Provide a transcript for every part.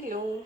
Hello,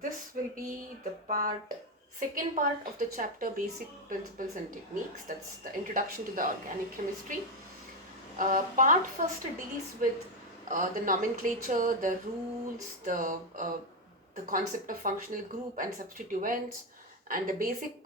this will be the second part of the chapter Basic Principles and Techniques. That's the introduction to the organic chemistry. Part first deals with the nomenclature, the rules, the concept of functional group and substituents, and the basic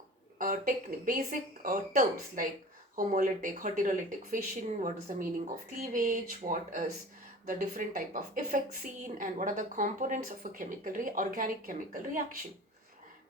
terms like homolytic, heterolytic fission. What is the meaning of cleavage? What is the different type of effects seen, and what are the components of a organic chemical reaction,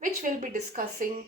which we'll be discussing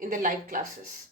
in the live classes.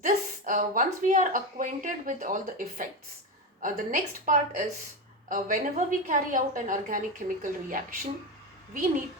This once we are acquainted with all the effects, the next part is whenever we carry out an organic chemical reaction, we need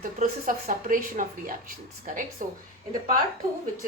the process of separation of reactions, correct? So in the part 2, which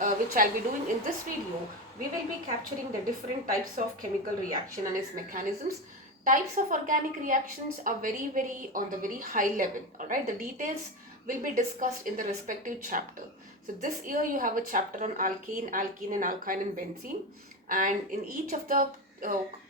I'll be doing in this video, we will be capturing the different types of chemical reaction and its mechanisms. Types of organic reactions are very on the very high level, all right? The details will be discussed in the respective chapter. So this year you have a chapter on alkane, alkene and alkyne and benzene, and in each of the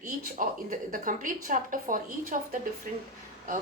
in the complete chapter for each of the different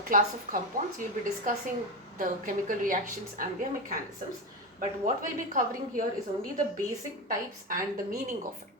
class of compounds, you will be discussing the chemical reactions and their mechanisms. But what we'll be covering here is only the basic types and the meaning of it,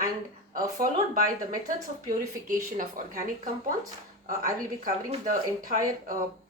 and followed by the methods of purification of organic compounds. I will be covering the entire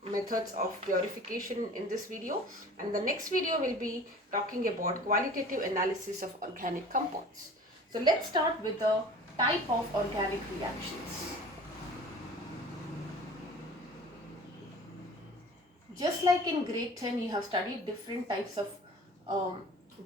methods of purification in this video, and the next video will be talking about qualitative analysis of organic compounds. So let's start with the type of organic reactions. Just like in grade 10, you have studied different types of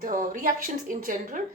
the reactions in general.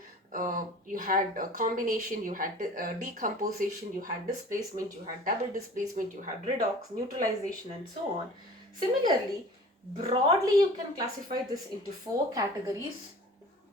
You had combination, you had decomposition, you had displacement, you had double displacement, you had redox, neutralization, and so on. Similarly, broadly you can classify this into 4 categories.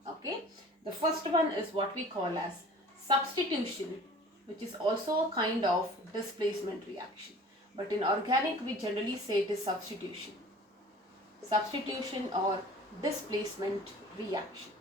Okay, the first one is what we call as substitution, which is also a kind of displacement reaction, but in organic we generally say it is substitution or displacement reaction.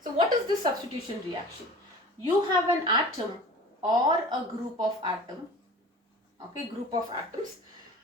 So what is this substitution reaction? You have an atom or a group of atoms,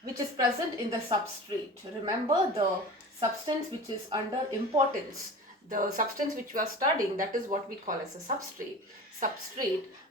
which is present in the substrate. Remember, the substance which is under importance, the substance which we are studying, that is what we call as a substrate,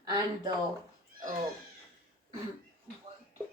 and the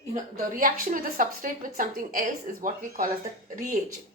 the reaction with the substrate with something else is what we call as the reagent.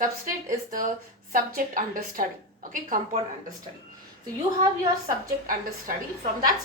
Substrate is the subject under study, okay, compound under study. So you have your subject under study. From that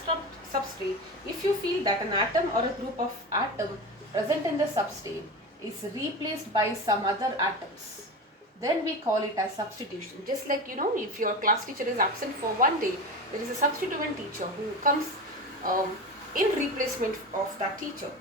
substrate, if you feel that an atom or a group of atoms present in the substrate is replaced by some other atoms, then we call it as substitution. Just like, if your class teacher is absent for one day, there is a substituent teacher who comes in replacement of that teacher.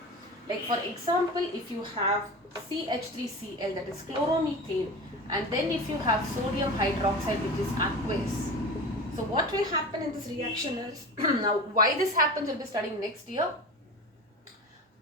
Like for example, if you have CH3Cl, that is chloromethane, and then if you have sodium hydroxide, which is aqueous. So what will happen in this reaction is, now why this happens we'll be studying next year,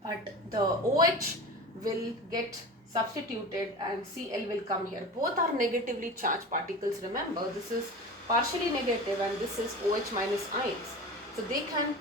but the OH will get substituted and Cl will come here. Both are negatively charged particles. Remember, this is partially negative and this is OH minus ions. So they can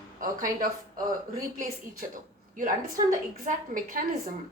replace each other. You'll understand the exact mechanism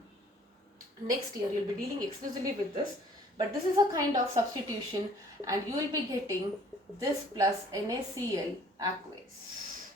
next year. You'll be dealing exclusively with this, but this is a kind of substitution, and you will be getting this plus NaCl aqueous.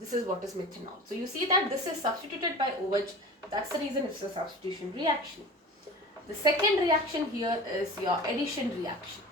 This is what is methanol. So you see that this is substituted by OH. That's the reason it's a substitution reaction. The second reaction here is your addition reaction.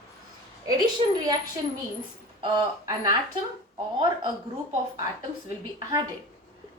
Addition reaction means an atom or a group of atoms will be added.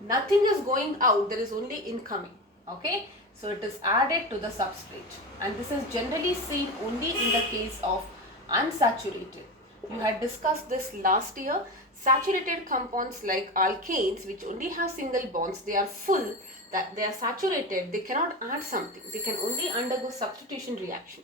Nothing is going out, there is only incoming. Okay, so it is added to the substrate, and this is generally seen only in the case of unsaturated. You had discussed this last year. Saturated compounds like alkanes, which only have single bonds, they are full, that they are saturated, they cannot add something, they can only undergo substitution reaction.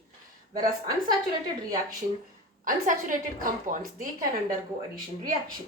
Whereas unsaturated compounds, they can undergo addition reaction.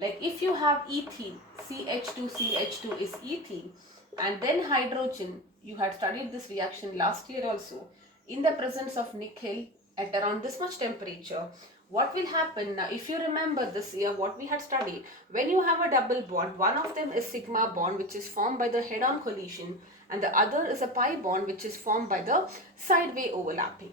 Like if you have ethene, CH2 is ethene, and then hydrogen, you had studied this reaction last year also, in the presence of nickel at around this much temperature, what will happen now, if you remember this year what we had studied, when you have a double bond, one of them is sigma bond which is formed by the head-on collision, and the other is a pi bond which is formed by the sideway overlapping.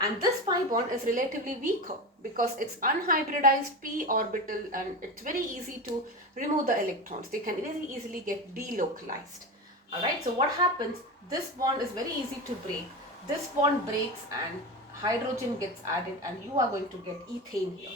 And this pi bond is relatively weaker because it's unhybridized p orbital, and it's very easy to remove the electrons. They can very easily get delocalized. Alright, so what happens, this bond is very easy to break. This bond breaks and hydrogen gets added, and you are going to get ethane here.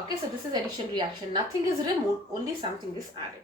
Okay, so this is addition reaction. Nothing is removed, only something is added.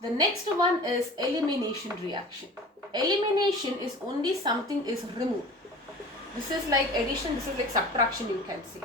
The next one is elimination reaction. Elimination is only something is removed. This is like addition, this is like subtraction, you can see.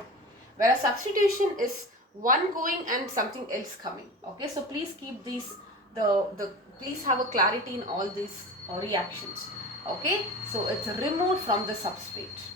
Whereas substitution is one going and something else coming. Okay, so please keep these, please have a clarity in all these reactions. Okay, so it's removed from the substrate.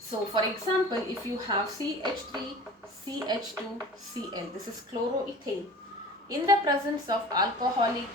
So for example, if you have CH3, CH2, Cl, this is chloroethane. In the presence of alcoholic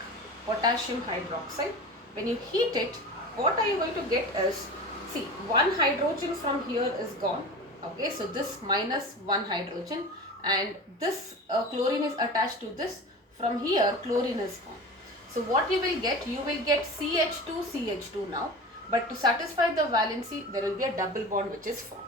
potassium hydroxide, when you heat it, what are you going to get is, see, one hydrogen from here is gone. Okay, so this minus one hydrogen, and this chlorine is attached to this. From here, chlorine is gone. So what you will get CH2, CH2 now. But to satisfy the valency, there will be a double bond which is formed.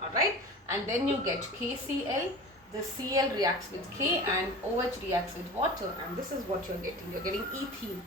Alright, and then you get KCl. The Cl reacts with K and OH reacts with water, and this is what you're getting. You're getting ethene.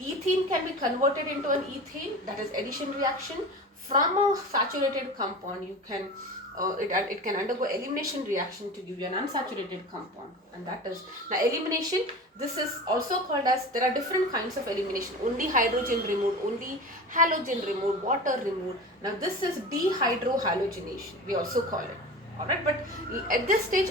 Ethene can be converted into an ethane, that is addition reaction. From a saturated compound, you can it can undergo elimination reaction to give you an unsaturated compound, and that is now elimination. This is also called as, there are different kinds of elimination. Only hydrogen removed, only halogen removed, water removed. Now this is dehydrohalogenation, we also call it. Alright, but at this stage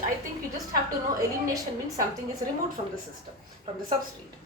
I think you just have to know elimination means something is removed from the system, from the substrate.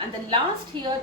And the last here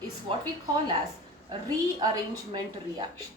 is what we call as a rearrangement reaction.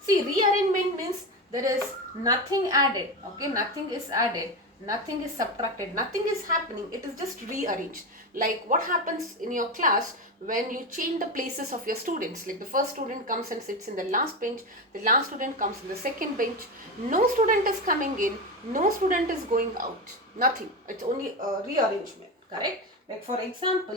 See, rearrangement means there is nothing added, okay, nothing is added, nothing is subtracted, nothing is happening, it is just rearranged. Like what happens in your class when you change the places of your students, like the first student comes and sits in the last bench, the last student comes in the second bench, no student is coming in, no student is going out, nothing, it's only a rearrangement, correct? Like for example,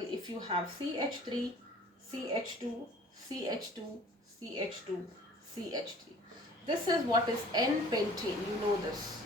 if you have CH3, CH2, CH2, CH2, CH3. This is what is N-pentane, you know this.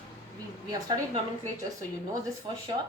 We have studied nomenclature, so you know this for sure.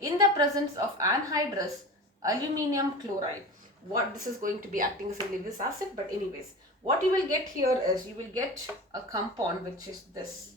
In the presence of anhydrous aluminium chloride, what this is going to be acting as a Lewis acid, but anyways, what you will get here is, you will get a compound which is this.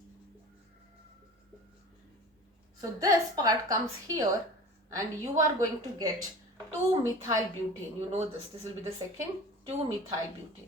So this part comes here, and you are going to get 2-methylbutane. You know this. This will be the second 2-methylbutane.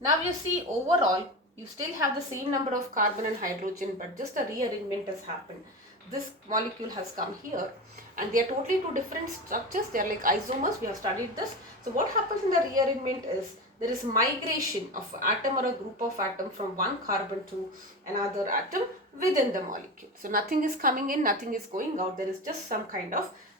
Now you see overall, you still have the same number of carbon and hydrogen, but just a rearrangement has happened. This molecule has come here, and they are totally two different structures. They are like isomers. We have studied this. So what happens in the rearrangement is, there is migration of an atom or a group of atom from one carbon to another atom within the molecule. So nothing is coming in, nothing is going out. There is just some kind of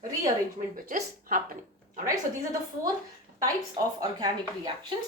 rearrangement which is happening. Alright, so these are the 4 types of organic reactions.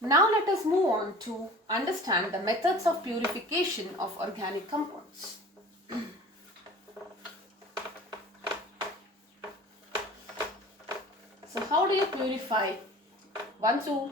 Now let us move on to understand the methods of purification of organic compounds. So how do you purify? Once you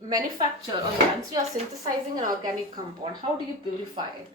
manufacture or once you are synthesizing an organic compound, how do you purify it?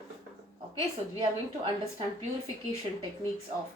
Okay, so we are going to understand purification techniques of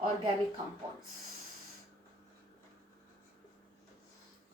organic compounds.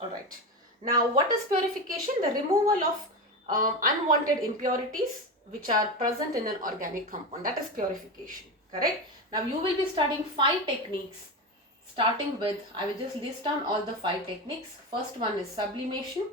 Alright. Now, what is purification? The removal of unwanted impurities which are present in an organic compound. That is purification. Correct? Now, you will be studying 5 techniques. Starting with, I will just list down all the 5 techniques. First one is sublimation.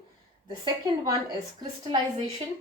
The second one is crystallization.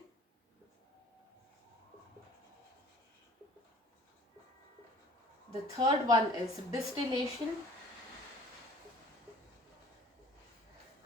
The third one is distillation.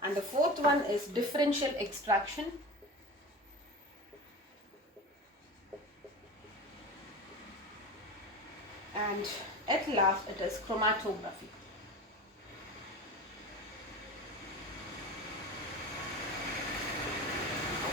And the fourth one is differential extraction. And at last, it is chromatography.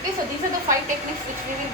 Okay, so these are the 5 techniques which we will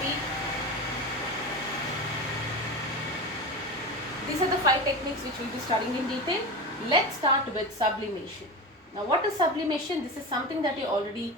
be studying in detail. Let's start with sublimation. Now, what is sublimation? This is something that you already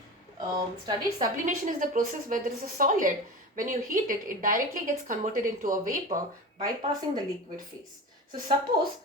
studied. Sublimation is the process where there is a solid. When you heat it, it directly gets converted into a vapor, bypassing the liquid phase. So, suppose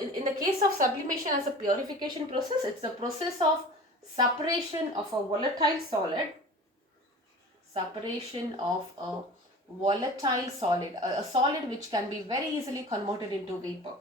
in the case of sublimation as a purification process, it's the process of separation of a volatile solid, a solid which can be very easily converted into vapor,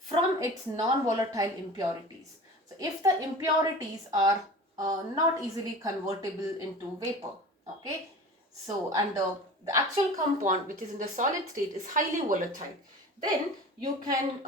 from its non-volatile impurities. So if the impurities are not easily convertible into vapor, okay, so and the actual compound which is in the solid state is highly volatile, then you can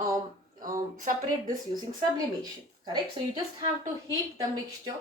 separate this using sublimation, correct? So you just have to heat the mixture.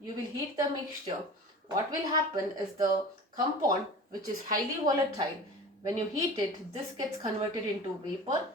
You will heat the mixture. What will happen is the compound which is highly volatile, when you heat it, this gets converted into vapor.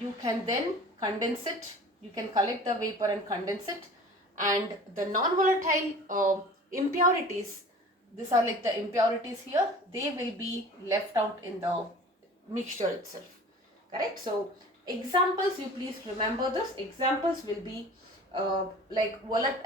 You can then condense it. You can collect the vapor and condense it, and the non-volatile impurities, these are like the impurities here, they will be left out in the mixture itself, correct? So examples, you please remember this. Examples will be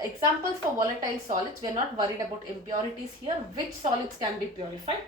examples for volatile solids. We are not worried about impurities here. Which solids can be purified?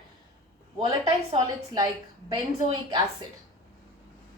Volatile solids like benzoic acid,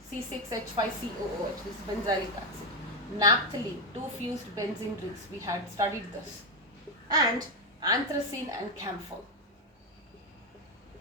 C6H5COOH, this is benzoic acid. Naphthalene, 2-fused benzene rings, we had studied this. And anthracene and camphor.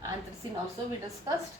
Anthracene also we discussed,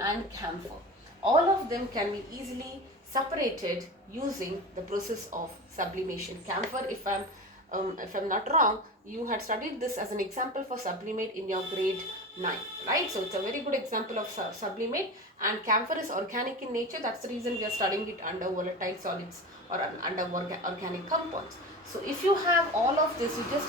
and camphor. All of them can be easily separated using the process of sublimation. Camphor, if I'm not wrong, you had studied this as an example for sublimate in your grade 9, right? So it's a very good example of sublimate, and camphor is organic in nature. That's the reason we are studying it under volatile solids or under organic compounds. So if you have all of this, you just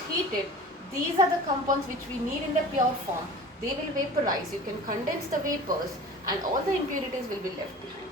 heat it. These are the compounds which we need in the pure form. They will vaporize. You can condense the vapors and all the impurities will be left behind.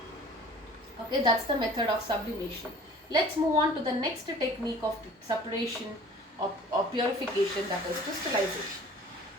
Okay, that's the method of sublimation. Let's move on to the next technique of separation or purification, that is crystallization.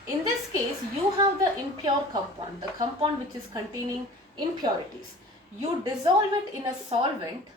In this case, you have the impure compound, the compound which is containing impurities. You dissolve it in a solvent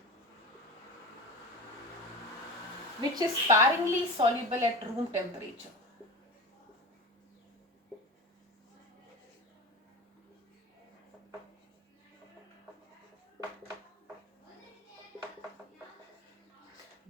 which is sparingly soluble at room temperature.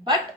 But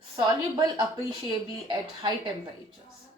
soluble appreciably at high temperatures.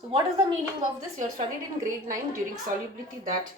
So what is the meaning of this? You are studied in grade 9 during solubility that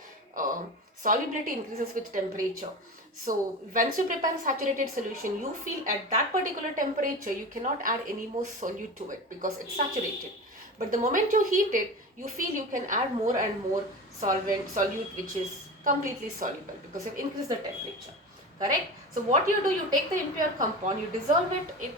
solubility increases with temperature. So once you prepare a saturated solution, you feel at that particular temperature you cannot add any more solute to it because it's saturated. But the moment you heat it, you feel you can add more and more solute which is completely soluble because you've increased the temperature. Correct? So what you do, you take the impure compound, you dissolve it in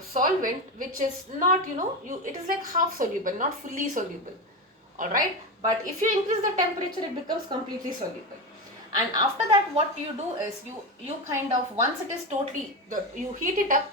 solvent which is not, it is like half soluble, not fully soluble. Alright? But if you increase the temperature, it becomes completely soluble. And after that, what you do is you kind of, once it is totally, you heat it up,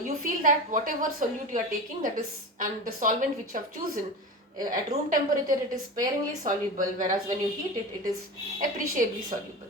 you feel that whatever solute you are taking, that is, and the solvent which you have chosen, at room temperature it is sparingly soluble, whereas when you heat it, it is appreciably soluble.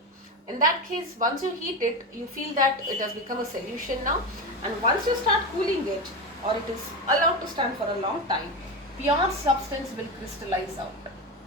In that case, once you heat it, you feel that it has become a solution now, and once you start cooling it, or it is allowed to stand for a long time, pure substance will crystallize out.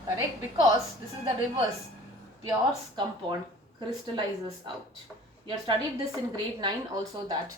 Correct? Because this is the reverse. Pure compound crystallizes out. You have studied this in grade 9 also, that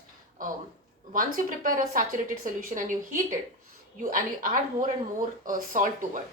once you prepare a saturated solution and you heat it, you add more and more salt to it.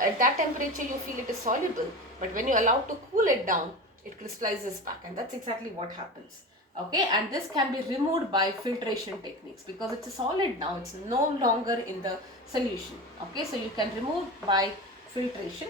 At that temperature you feel it is soluble, but when you allow to cool it down, it crystallizes back, and that's exactly what happens. Okay, and this can be removed by filtration techniques because it's a solid now, it's no longer in the solution. Okay, so you can remove by filtration.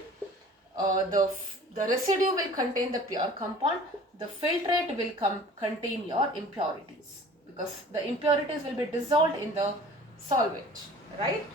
The residue will contain the pure compound, the filtrate will contain your impurities, because the impurities will be dissolved in the solvent, right?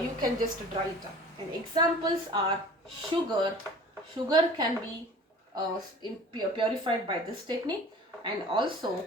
You can just dry it up. And examples are sugar. Sugar can be purified by this technique, and also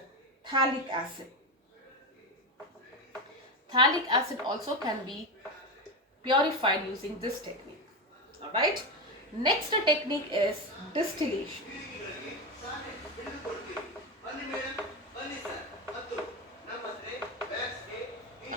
phthalic acid. phthalic acid also can be purified using this technique. Alright. Next technique is distillation.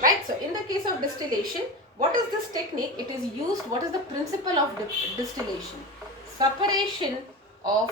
Right. So in the case of distillation, what is this technique? It is used, what is the principle of distillation? Separation of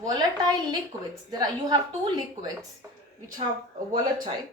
volatile liquids. You have two liquids which are volatile.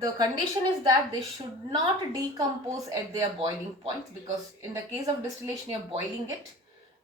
The condition is that they should not decompose at their boiling point, because in the case of distillation you are boiling it,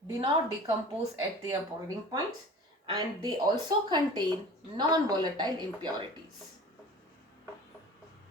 do not decompose at their boiling points, and they also contain non-volatile impurities.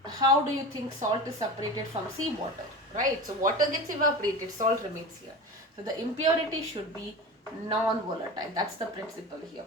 How do you think salt is separated from seawater? Right? So water gets evaporated, salt remains here. So the impurity should be non-volatile. That's the principle here.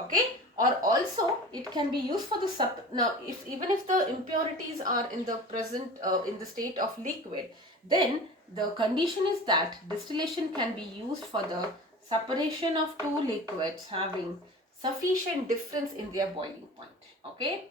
Okay, or also it can be used for the now if even if the impurities are in the present in the state of liquid, then the condition is that distillation can be used for the separation of two liquids having sufficient difference in their boiling point. Okay,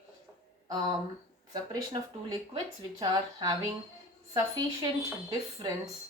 separation of two liquids which are having sufficient difference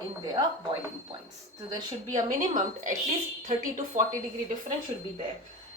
in their boiling points. So there should be a minimum, at least 30 to 40 degree difference should be there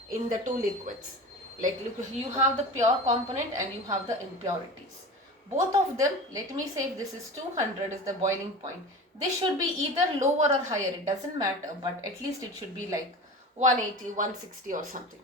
in the two liquids. Like look, you have the pure component and you have the impurities. Both of them, let me say if this is 200 is the boiling point, this should be either lower or higher, it doesn't matter, but at least it should be like 180, 160 or something.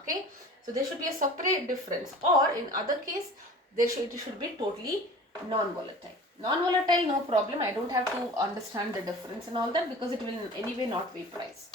Okay, so there should be a separate difference, or in other case it should be totally non-volatile. Non-volatile, no problem, I don't have to understand the difference and all that, because it will anyway not vaporize.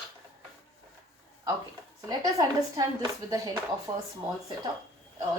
Okay, so let us understand this with the help of a small setup.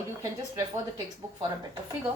You can just refer the textbook for a better figure,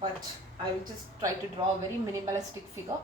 but I will just try to draw a very minimalistic figure.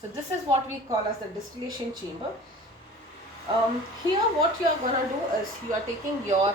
So this is what we call as the distillation chamber. Here what you are gonna do is you are taking your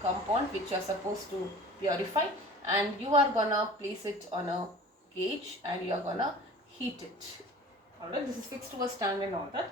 compound which you are supposed to purify, and you are gonna place it on a gauge and you are gonna heat it. Alright, this is fixed to a stand and all that.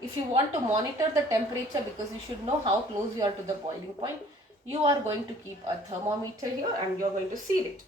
If you want to monitor the temperature, because you should know how close you are to the boiling point, you are going to keep a thermometer here and you are going to seal it.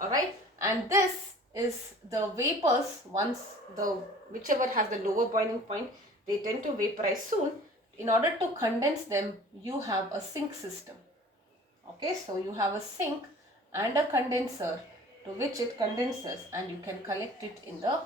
Alright, and this is the vapors. Once the whichever has the lower boiling point, they tend to vaporize soon. In order to condense them, you have a sink system. Okay, so you have a sink and a condenser to which it condenses, and you can collect it in the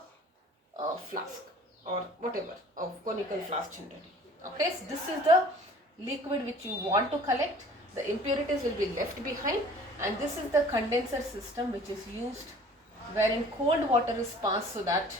flask or whatever, of conical flask generally. Okay, so this is the liquid which you want to collect. The impurities will be left behind, and this is the condenser system which is used wherein cold water is passed, so that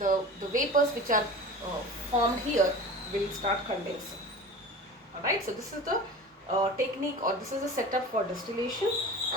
the vapors which are formed here will start condensing. Alright, so this is the technique, or this is the setup for distillation.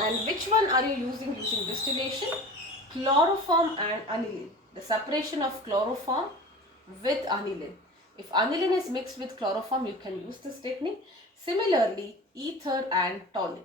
And which one are you using distillation? Chloroform and aniline. The separation of chloroform with aniline. If aniline is mixed with chloroform, you can use this technique. Similarly, ether and toluene.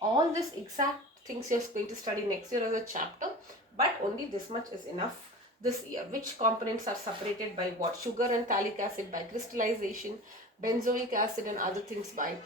All these exact things you are going to study next year as a chapter, but only this much is enough this year. Which components are separated by what? Sugar and phthalic acid by crystallization, benzoic acid and other things by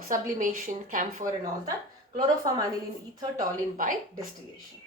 sublimation, camphor and all that. Chloroform, aniline, ether, toluene by distillation.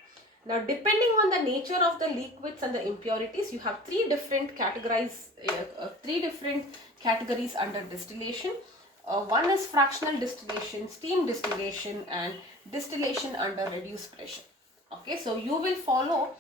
Now, depending on the nature of the liquids and the impurities, you have three different categories under distillation. One is fractional distillation, steam distillation, and distillation under reduced pressure. Okay, so you will follow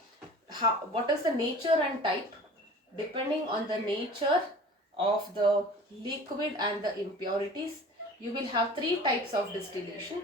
what is the nature and type. Depending on the nature of the liquid and the impurities, you will have three types of distillation.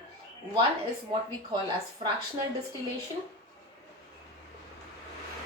One is what we call as fractional distillation.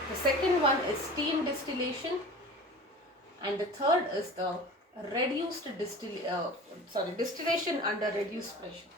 The second one is steam distillation, and the third is the distillation under reduced pressure.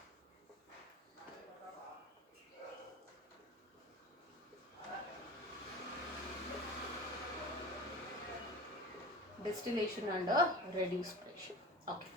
Distillation under reduced pressure. Okay.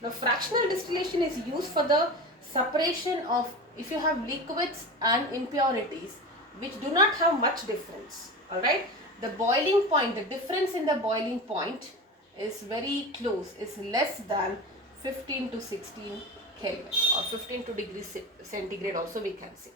Now, fractional distillation is used for the separation of, if you have liquids and impurities which do not have much difference. Alright, the boiling point, the difference in the boiling point is very close, is less than 15 to 16 Kelvin, or 52 degrees centigrade also we can say.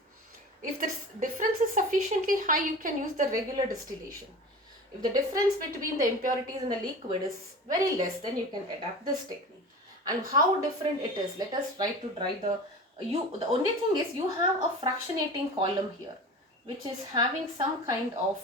If this difference is sufficiently high, you can use the regular distillation. If the difference between the impurities in the liquid is very less, then you can adapt this technique. And how different it is, let us try to try the only thing is you have a fractionating column here, which is having some kind of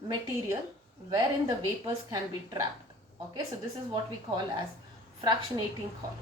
material wherein the vapors can be trapped. Okay, so this is what we call as fractionating column.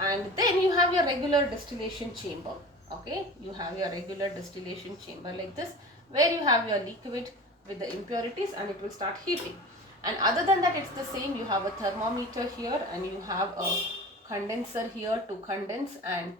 And then you have your regular distillation chamber. Okay, you have your regular distillation chamber like this, where you have your liquid with the impurities and it will start heating. And other than that, it's the same. You have a thermometer here and you have a condenser here to condense, and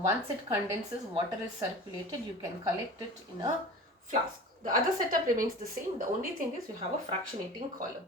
once it condenses, water is circulated, you can collect it in a flask. The other setup remains the same. The only thing is you have a fractionating column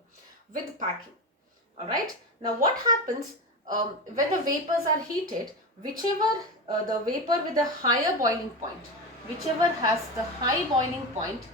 with packing. Alright, now what happens when the vapors are heated, whichever the vapor with the higher boiling point, whichever has the high boiling point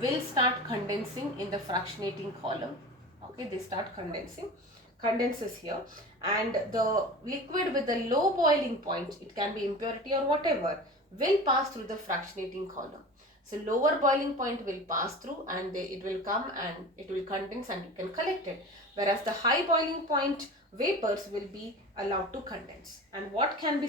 will start condensing in the fractionating column. Okay, they start condenses here, and the liquid with the low boiling point, it can be impurity or whatever, will pass through the fractionating column. So lower boiling point will pass through and it will come and it will condense and you can collect it. Whereas the high boiling point vapors will be allowed to condense. And what can be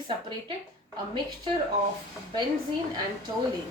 separated? A mixture of benzene and toluene,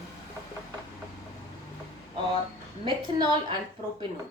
or methanol and propanol.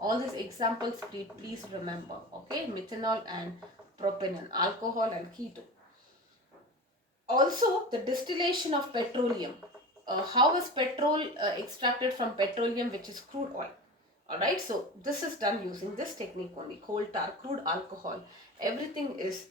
All these examples please remember. Okay, methanol and propanol, alcohol and ketone. Also, the distillation of petroleum. How is petrol extracted from petroleum, which is crude oil? Alright, so this is done using this technique only. Coal tar, crude alcohol, everything is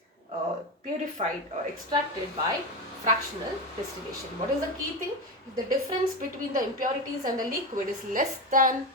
purified or extracted by fractional distillation. What is the key thing? If the difference between the impurities and the liquid is less than,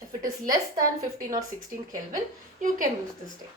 if it is less than 15 or 16 Kelvin, you can use this technique.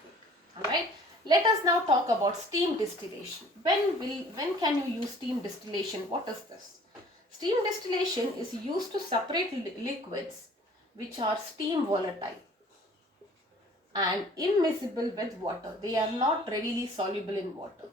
Alright. Let us now talk about steam distillation. When can you use steam distillation? What is this? Steam distillation is used to separate liquids which are steam volatile and immiscible with water. They are not readily soluble in water.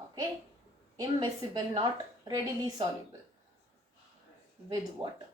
Okay? Immiscible, not readily soluble with water.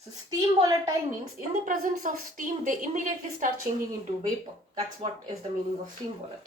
So steam volatile means in the presence of steam, they immediately start changing into vapor. That's what is the meaning of steam volatile.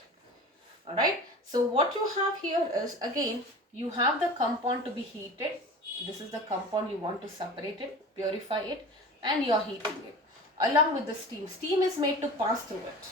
Alright. So what you have here is, again, you have the compound to be heated. This is the compound you want to separate it, purify it, and you are heating it. Along with the steam. Steam is made to pass through it.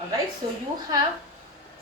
Alright. So you have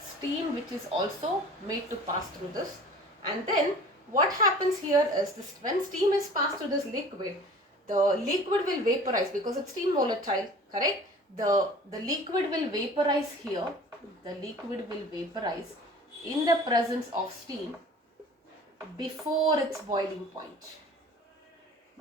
steam which is also made to pass through this. And then what happens here is this: when steam is passed through this liquid, the liquid will vaporize because it's steam volatile, correct? The liquid will vaporize here. The liquid will vaporize in the presence of steam before its boiling point.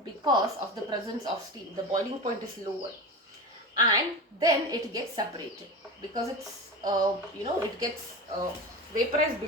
Because of the presence of steam, the boiling point is lower, and then it gets separated because it's it gets vaporized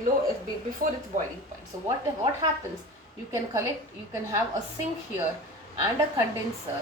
before its boiling point. So what happens? You can have a sink here and a condenser,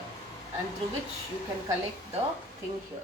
and through which you can collect the thing here.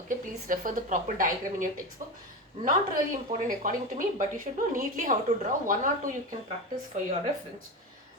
Okay, please refer the proper diagram in your textbook. Not really important according to me, but you should know neatly how to draw. One or two you can practice for your reference.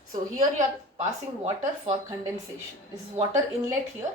So here you are passing water for condensation. This is water inlet here.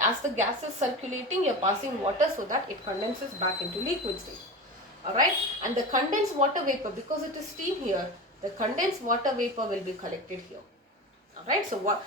As the gas is circulating, you are passing water so that it condenses back into liquid state. Alright, and the condensed water vapor, because it is steam here, the condensed water vapor will be collected here. Alright, so what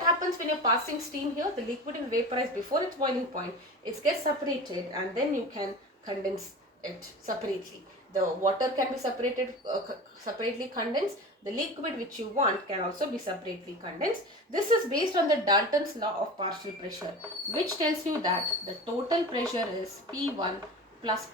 happens when you're passing steam here? The liquid will vaporize before its boiling point. It gets separated and then you can condense it separately. The water can be separately condensed. The liquid which you want can also be separately condensed. This is based on the Dalton's law of partial pressure, which tells you that the total pressure is P1 plus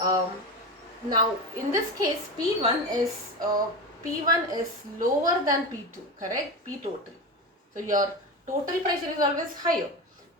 P2. Now, in this case, P1 is lower than P2, correct? P total. So your total pressure is always higher.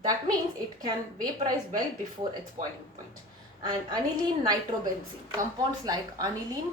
That means it can vaporize well before its boiling point. And aniline nitrobenzene, compounds like aniline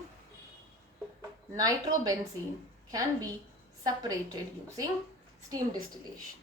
nitrobenzene can be separated using steam distillation.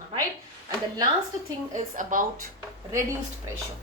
Alright, and the last thing is about reduced pressure.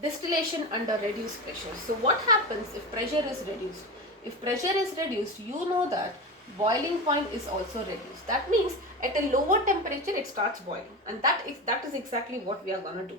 Distillation under reduced pressure. So what happens if pressure is reduced? If pressure is reduced, you know that boiling point is also reduced. That means at a lower temperature it starts boiling, and that is exactly what we are going to do.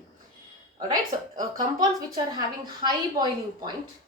Alright, so compounds which are having high boiling point,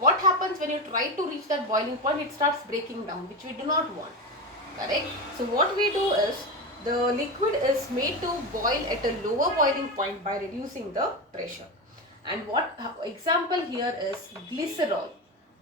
what happens when you try to reach that boiling point? It starts breaking down, which we do not want. Correct? So what we do is, the liquid is made to boil at a lower boiling point by reducing the pressure. And what example here is glycerol.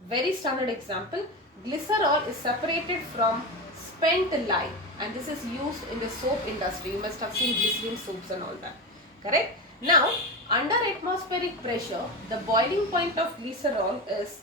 Very standard example. Glycerol is separated from spent lye, and this is used in the soap industry. You must have seen glycerin soaps and all that. Correct? Now, under atmospheric pressure, the boiling point of glycerol is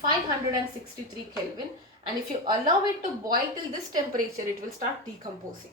563 Kelvin, and if you allow it to boil till this temperature, it will start decomposing.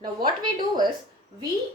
Now, what we do is, we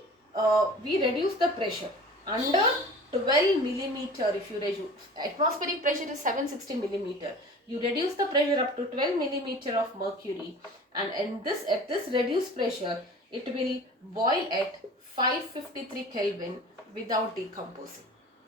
reduce the pressure under 12 millimeter. If you reduce, atmospheric pressure is 760 millimeter. You reduce the pressure up to 12 millimeter of mercury, and at this reduced pressure, it will boil at 553 Kelvin without decomposing.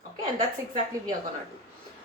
Okay, and that's exactly we are gonna do.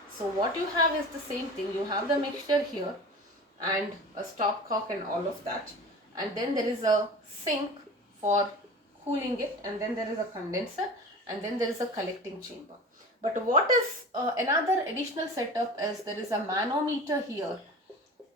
So what you have is the same thing. You have the mixture here and a stopcock and all of that, and then there is a sink for cooling it, and then there is a condenser, and then there is a collecting chamber. But what is another additional setup is, there is a manometer here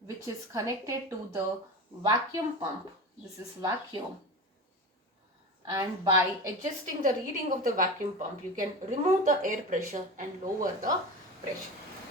which is connected to the vacuum pump. This is vacuum, and by adjusting the reading of the vacuum pump, you can remove the air pressure and lower the pressure.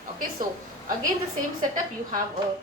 Okay, so again the same setup. You have a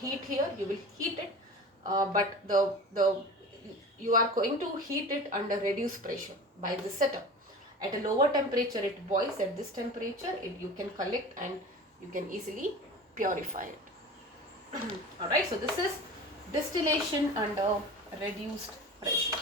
heat here, you will heat it, but you are going to heat it under reduced pressure by this setup. At a lower temperature it boils. At this temperature you can collect and you can easily purify it. Alright, so this is distillation under reduced pressure.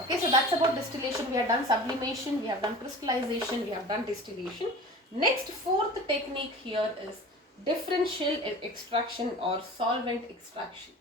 Okay, so that's about distillation. We have done sublimation, we have done crystallization, we have done distillation. Next, fourth technique here is differential extraction or solvent extraction.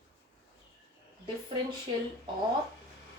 Differential or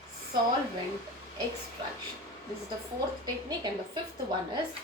solvent extraction. This is the fourth technique, and the fifth one is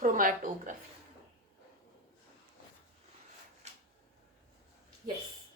chromatography. Yes.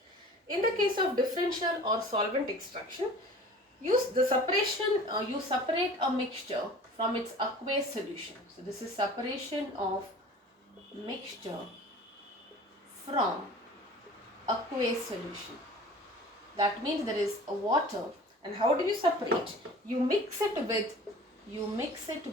In the case of differential or solvent extraction, use the separation, you separate a mixture from its aqueous solution. So this is separation of mixture from aqueous solution. That means there is a water, and how do you separate? You mix it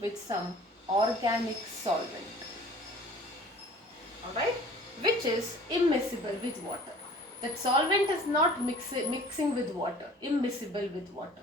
with some organic solvent. Alright, which is immiscible with water. That solvent is not mixing with water, immiscible with water.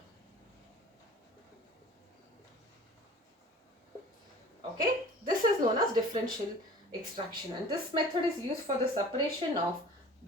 Okay, this is known as differential extraction, and this method is used for the separation of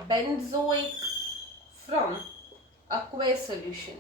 benzoic from aqueous solution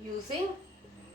using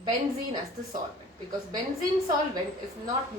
benzene as the solvent, because benzene solvent is not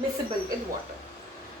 miscible with water.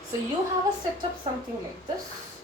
So you have a setup something like this.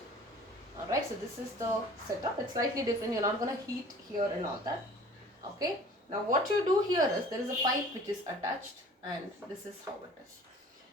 Alright, so this is the setup. It's slightly different. You're not going to heat here and all that. Okay, now what you do here is, there is a pipe which is attached, and this is how it is.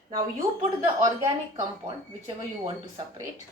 Now you put the organic compound, whichever you want to separate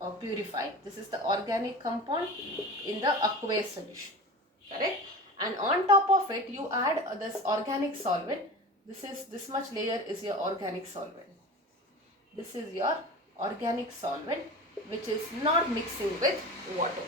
or purify. This is the organic compound in the aqueous solution. Correct? And on top of it, you add this organic solvent. This much layer is your organic solvent. This is your organic solvent, which is not mixing with water.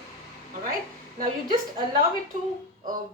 Alright, now you just allow it to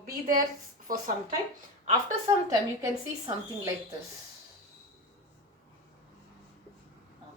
be there for some time. After some time, you can see something like this.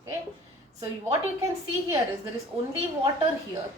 Okay, so what you can see here is, there is only water here.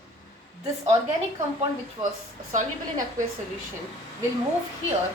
This organic compound, which was soluble in aqueous solution, will move here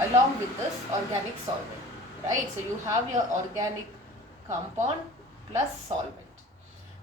along with this organic solvent. Right, so you have your organic compound plus solvent.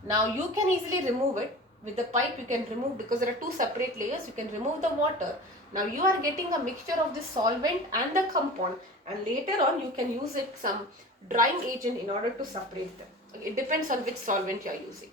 Now you can easily remove it with the pipe you can remove, because there are two separate layers, you can remove the water. Now you are getting a mixture of the solvent and the compound, and later on you can use it some drying agent in order to separate them. It depends on which solvent you are using.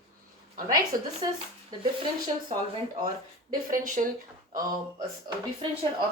Alright, so this is the differential solvent or differential or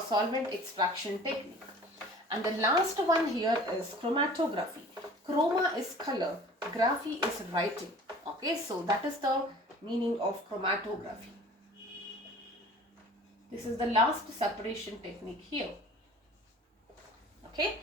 solvent extraction technique. And the last one here is chromatography. Chroma is color, graphy is writing. Okay, so that is the meaning of chromatography. This is the last separation technique here. Okay,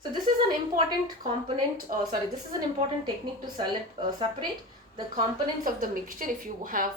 so this is an important component, this is an important technique to separate the components of the mixture. If you have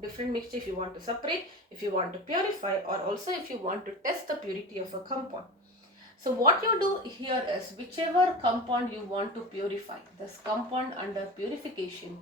different mixture, if you want to separate, if you want to purify, or also if you want to test the purity of a compound. So what you do here is, whichever compound you want to purify, this compound under purification,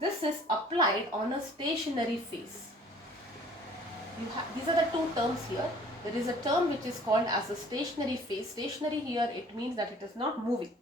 this is applied on a stationary phase. These are the two terms here. There is a term which is called as a stationary phase. Stationary here, it means that it is not moving.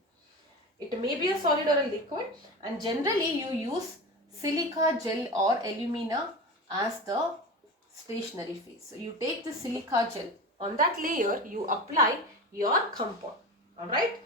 It may be a solid or a liquid, and generally you use silica gel or alumina as the stationary phase. So you take the silica gel, on that layer you apply your compound. Alright.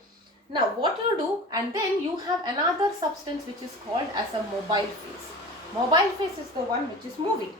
Now what you do, and then you have another substance which is called as a mobile phase. Mobile phase is the one which is moving.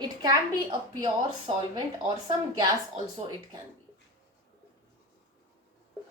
It can be a pure solvent or some gas also it can be.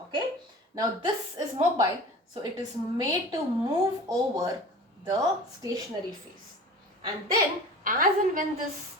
Okay. Now this is mobile, so it is made to move over the stationary phase. And then as and when this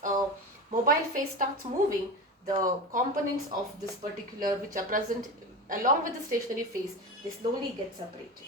mobile phase starts moving, the components of this particular which are present along with the stationary phase, they slowly get separated.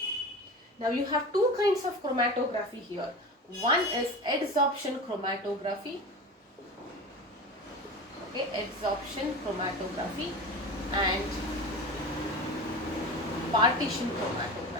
Now you have two kinds of chromatography here. One is adsorption chromatography. Okay, adsorption chromatography and partition chromatography.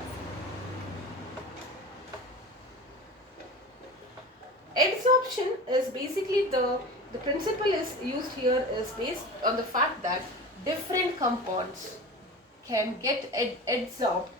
Adsorption is basically the principle is used here is based on the fact that different compounds can get adsorbed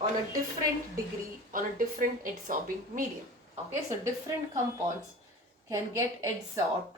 on a different degree, on a different adsorbing medium. Okay, so different compounds can get adsorbed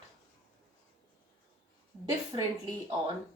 differently on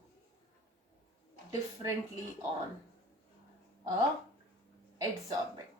a adsorbent.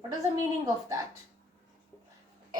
What is the meaning of that?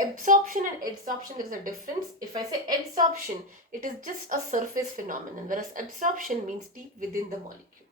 Absorption and adsorption, there is a difference. If I say adsorption, it is just a surface phenomenon, whereas absorption means deep within the molecule.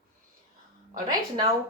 Alright, now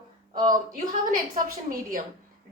you have an adsorption medium.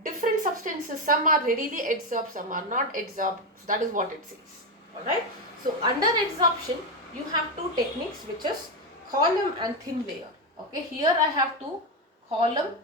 Different substances, some are readily adsorbed, some are not adsorbed. So that is what it says. Alright, so under adsorption, you have two techniques, which is column and thin layer. Okay, here I have two, column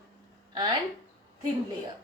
and thin layer.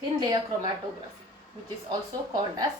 Thin layer chromatography, which is also called as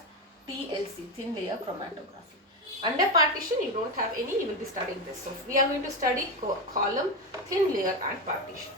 TLC, thin layer chromatography. Under partition, you don't have any, you will be studying this. So we are going to study column, thin layer and partition.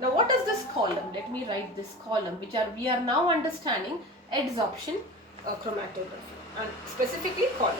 Now what is this column? Let me write this column, we are now understanding adsorption chromatography and specifically column.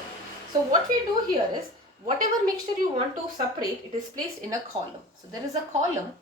So what we do here is, whatever mixture you want to separate, it is placed in a column. So there is a column,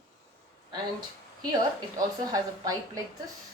and here it also has a pipe like this,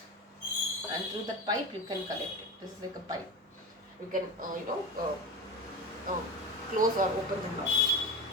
and through that pipe you can collect it. This is like a pipe. You can close or open the mouth.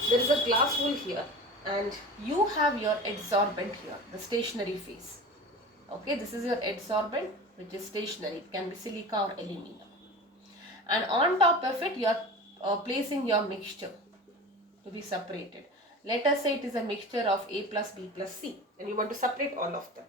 There is a glass wool here, and you have your adsorbent here, the stationary phase. Okay, this is your adsorbent, which is stationary. It can be silica or alumina. And on top of it, you are placing your mixture to be separated. Let us say it is a mixture of A plus B plus C, and you want to separate all of them.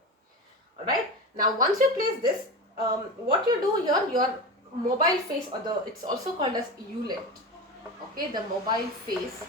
Alright, now once you place this, what you do here, your mobile phase, or it's also called as eulate. Okay, the mobile phase,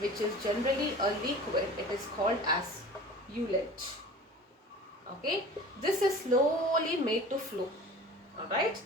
which is generally a liquid, it is called as eulate. Okay, this is slowly made to flow. Alright,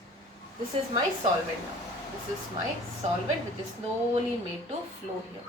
this is my solvent now. This is my solvent, which is slowly made to flow here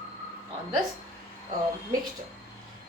on this mixture.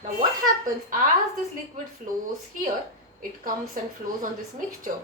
Now what happens, as this liquid flows here, it comes and flows on this mixture,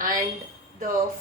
and the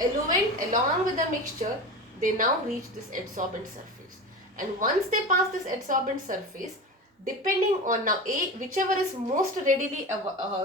element along with the mixture, they now reach this adsorbent surface. And once they pass this adsorbent surface, Depending on now whichever is most readily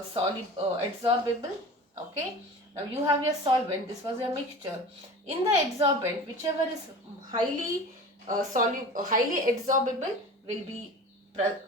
solid adsorbable. Okay, now you have your solvent, this was your mixture. In the adsorbent, whichever is highly highly adsorbable will be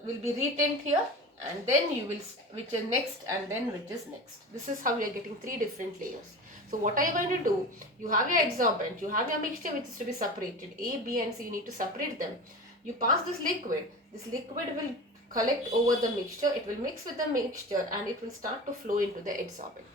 retained here, and then you will which is next, and then which is next. This is how we are getting three different layers. So what are you going to do? You have your adsorbent, you have your mixture which is to be separated. A, B and C, you need to separate them. You pass this liquid will collect over the mixture, it will mix with the mixture, and it will start to flow into the adsorbent.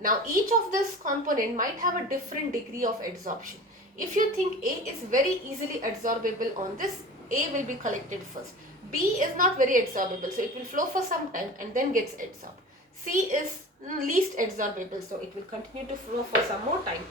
Now each of this component might have a different degree of adsorption. If you think A is very easily adsorbable on this, A will be collected first. B is not very adsorbable, so it will flow for some time and then gets adsorbed. C is least adsorbable, so it will continue to flow for some more time.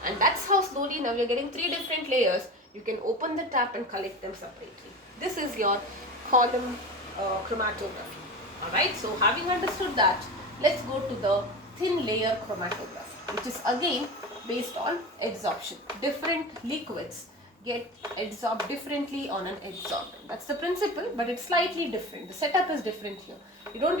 And that's how slowly now you're getting three different layers. You can open the tap and collect them separately. This is your column chromatography. Alright, so having understood that, let's go to the thin layer chromatography, which is again based on adsorption. Different liquids get adsorbed differently on an adsorbent. That's the principle, but it's slightly different. The setup is different here. You don't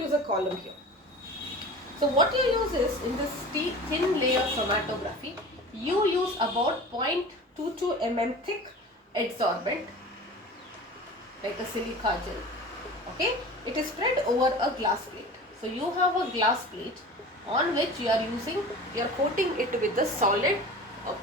use a column here. So what you use is, in this thin layer chromatography, you use about 0.22 mm thick adsorbent, like a silica gel. Okay, it is spread over a glass plate. So you have a glass plate on which you are coating it with the solid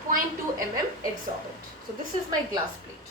0.2 mm adsorbent. So this is my glass plate.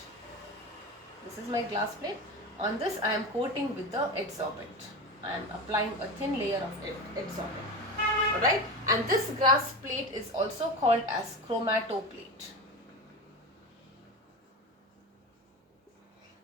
This is my glass plate. On this I am coating with the adsorbent. I am applying a thin layer of adsorbent. Alright, and this glass plate is also called as chromatoplate.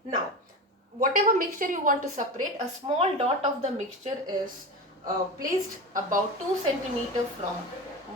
Now, whatever mixture you want to separate, a small dot of the mixture is placed about 2 cm from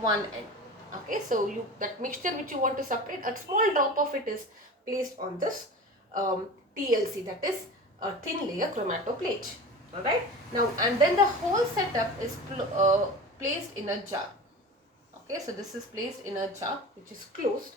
one end. Okay, so that mixture which you want to separate, a small drop of it is placed on this TLC, that is a thin layer chromatoplate. Alright, now and then the whole setup is placed in a jar. Okay, so this is placed in a jar which is closed,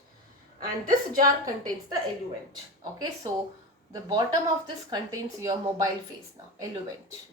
and this jar contains the eluent. Okay, so the bottom of this contains your mobile phase now, eluent.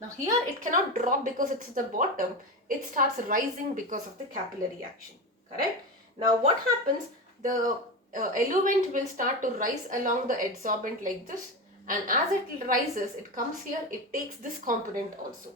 Now here it cannot drop because it's at the bottom, it starts rising because of the capillary action, correct? Now what happens, the eluent will start to rise along the adsorbent like this, and as it rises, it comes here, it takes this component also.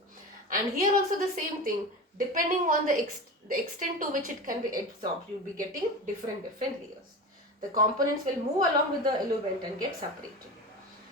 And here also the same thing, depending on the extent to which it can be absorbed, you'll be getting different layers. The components will move along with the eluent and get separated.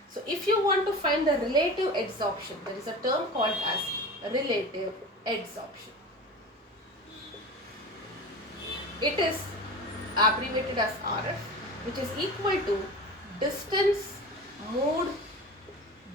So if you want to find the relative adsorption, there is a term called as relative adsorption. It is abbreviated as RF, which is equal to distance moved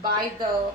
by the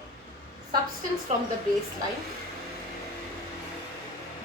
substance from the baseline,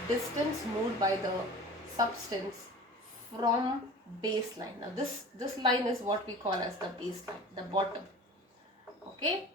distance moved by the substance from baseline. Now this line is what we call as the baseline, the bottom. Okay,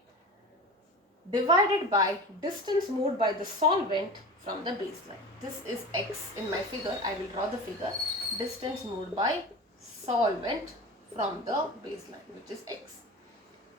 divided by distance moved by the solvent from the baseline. This is X in my figure. I will draw the figure. Distance moved by solvent from the baseline, which is X.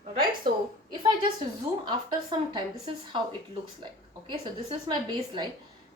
Alright, so if I just zoom after some time, this is how it looks like. Okay, so this is my baseline.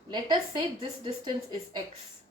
Let us say this distance is X.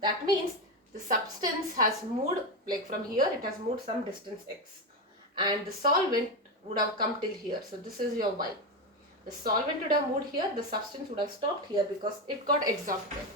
That means the substance has moved, like from here it has moved some distance X, and the solvent would have come till here. So this is your Y. The solvent would have moved here, the substance would have stopped here because it got adsorbed there.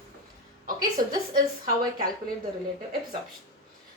Okay, so this is how I calculate the relative absorption.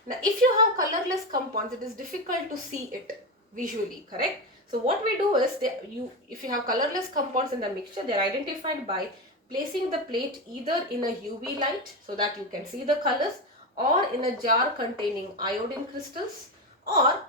Now if you have colorless compounds, it is difficult to see it visually, correct? So what we do is, if you have colorless compounds in the mixture, they are identified by placing the plate either in a UV light so that you can see the colors, or in a jar containing iodine crystals, or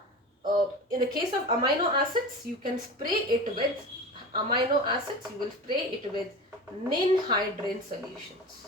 in the case of amino acids, you can spray it with amino acids, you will spray it with ninhydrin solutions.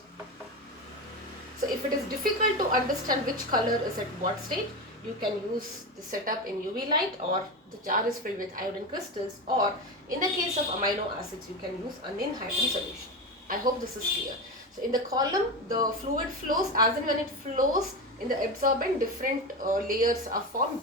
So if it is difficult to understand which color is at what stage, you can use the setup in UV light, or the jar is filled with iodine crystals, or in the case of amino acids, you can use a ninhydrin solution. I hope this is clear. So in the column, the fluid flows as and when it flows in the absorbent, different layers are formed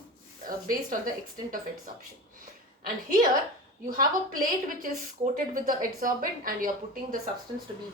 based on the extent of adsorption. And here you have a plate which is coated with the adsorbent, and you are putting the substance to be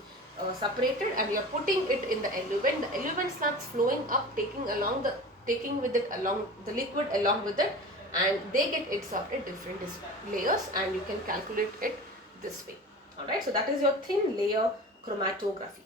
separated, and you are putting it in the eluent. The eluent starts flowing up, taking with it along the liquid along with it, and they get adsorbed at different layers, and you can calculate it this way. Alright, so that is your thin layer chromatography.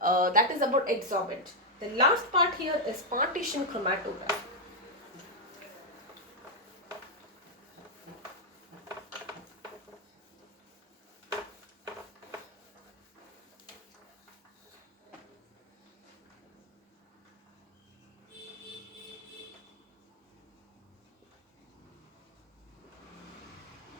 That is about adsorbent. The last part here is partition chromatography.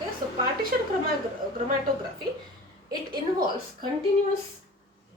Okay, so partition chromatography, it involves continuous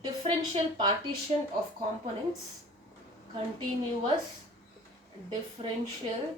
differential partition of components, continuous differential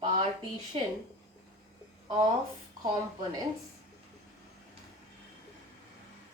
partition of components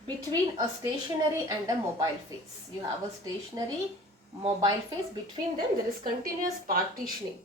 between a stationary and a mobile phase. You have a stationary, mobile phase. Between them there is continuous partitioning.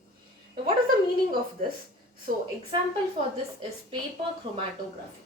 Now, what is the meaning of this? So, example for this is paper chromatography.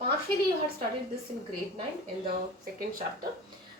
Partially you had studied this in grade 9 in the second chapter.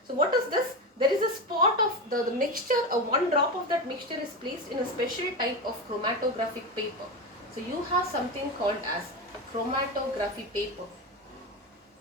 So, what is this? There is a spot of the mixture, one drop of that mixture is placed in a special type of chromatographic paper. So, you have something called as chromatography paper,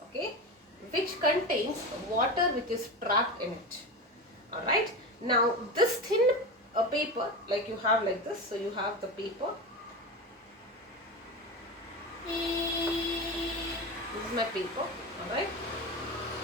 okay, which contains water which is trapped in it. Alright, now this thin paper, like you have like this, so you have the paper. This is my paper, alright.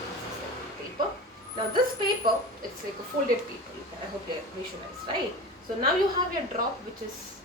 This is the paper. Now this paper, it's like a folded paper. I hope you visualize, right? So now you have your drop which is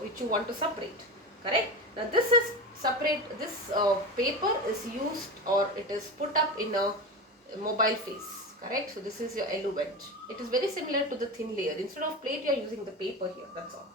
which you want to separate, correct? Now this is separate. This paper is used, or it is put up in a mobile phase. Correct. So this is your eluent. It is very similar to the thin layer. Instead of plate, you are using the paper here. That's all.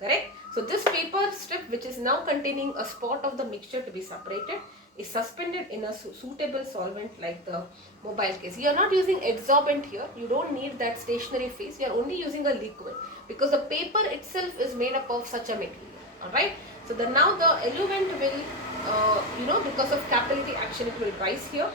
Correct. So this paper strip, which is now containing a spot of the mixture to be separated, is suspended in a suitable solvent like the mobile case. You are not using adsorbent here. You don't need that stationary phase. You are only using a liquid because the paper itself is made up of such a material. All right. So now the eluent will, because of capillary action, it will rise here.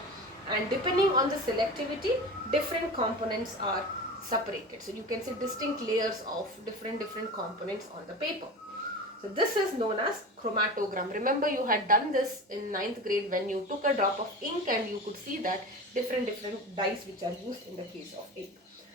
And depending on the selectivity, different components are separated. So you can see distinct layers of different components on the paper. So this is known as chromatogram. Remember, you had done this in 9th grade when you took a drop of ink and you could see that different dyes which are used in the case of ink.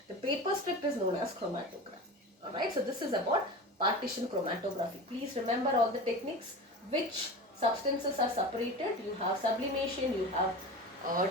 The paper strip is known as chromatography. Alright, so this is about partition chromatography. Please remember all the techniques, which substances are separated. You have sublimation, you have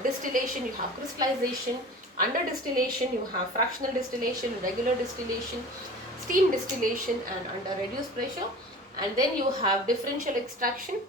distillation, you have crystallization. Under distillation, you have fractional distillation, regular distillation, steam distillation, and under reduced pressure. And then you have differential extraction,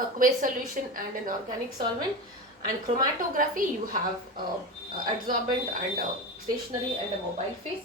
aqueous solution, and an organic solvent. And chromatography, you have adsorbent and stationary and a mobile phase.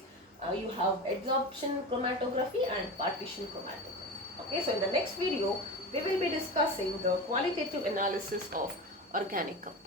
You have adsorption chromatography and partition chromatography. Okay, so in the next video, we will be discussing the qualitative analysis of organic compounds.